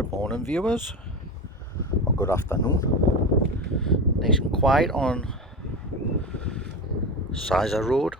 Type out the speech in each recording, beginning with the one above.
Good morning, viewers, or good afternoon. Nice and quiet on Sizer Road.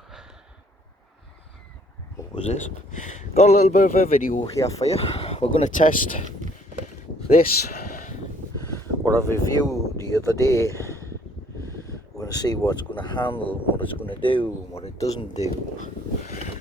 What was this? Got a little bit of a video here for you. We're going to test this, what I reviewed the other day. We're going to see what it's going to handle, what it's going to do, what it doesn't do.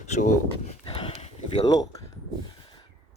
So, if you look,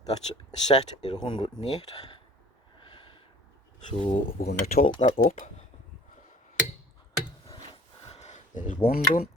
that's set at 108. So we're going to torque that up. There's one done.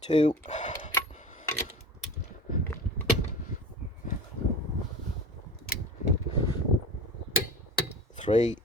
Two. Three.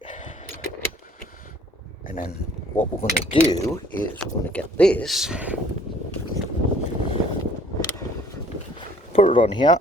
And then what we're going to do is we're going to get this, put it on here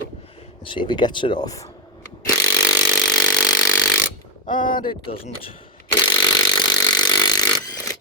and see if it gets it off. And it doesn't.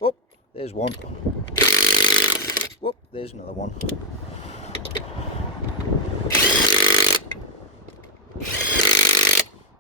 Oh, there's one. Oh, there's another one.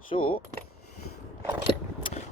So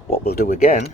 what we'll do again,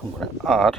I'm going to add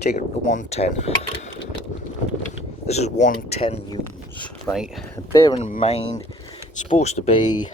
take it to 110. This is 110 newtons, right? And bear in mind, it's supposed to be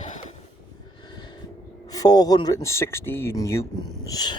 460 newtons,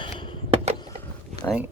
right?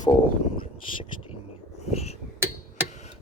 460 newtons.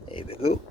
There we go.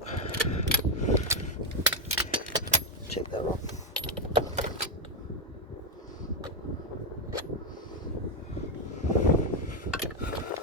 Take that off.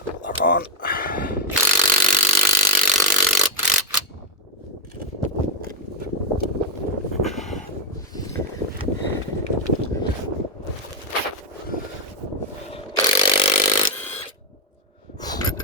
Put that on.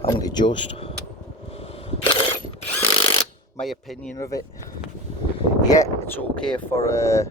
I'm going to adjust. My opinion of it, yeah, it's okay for a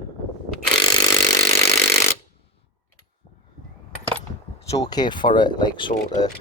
like sort of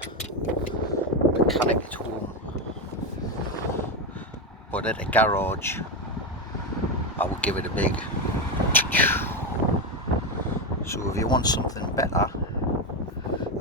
mechanic at home, but at a garage I would give it a big. So if you want something better,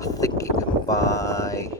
I think you can buy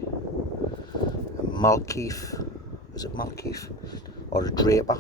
a Malkeith, is it Malkeith, or a Draper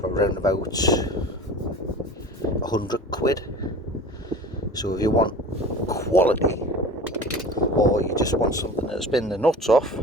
for around about £100. So if you want quality, or you just want something that'll spin the nuts off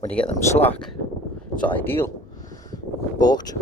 when you get them slack, it's ideal. But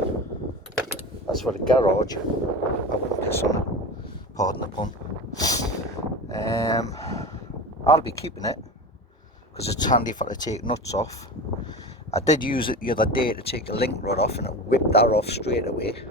as for the garage, I wouldn't piss on it, pardon the pun. I'll be keeping it because it's handy for to take nuts off. I did use it the other day to take a link rod off and it whipped that off straight away,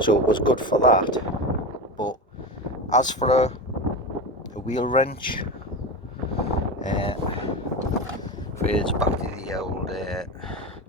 so it was good for that. But as for a wheel wrench, it's back to the old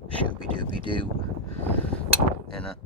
shooby-dooby-doo in it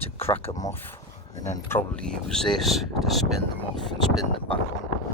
to crack them off, and then probably use this to spin them off and spin them back on,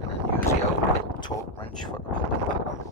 and then use the old little torque wrench for to put them back on.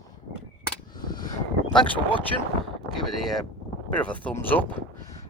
Thanks for watching. Give it a bit of a thumbs up.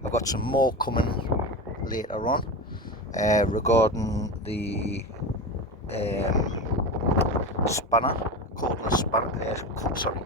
I've got some more coming later on regarding the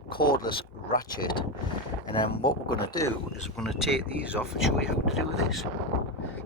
cordless ratchet. And then what we're going to do is we're going to take these off and show you how to do this. A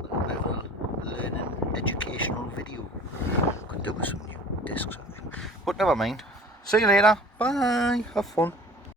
little bit of a learning, educational video. Could do with some new discs, I think. But never mind. See you later. Bye. Have fun.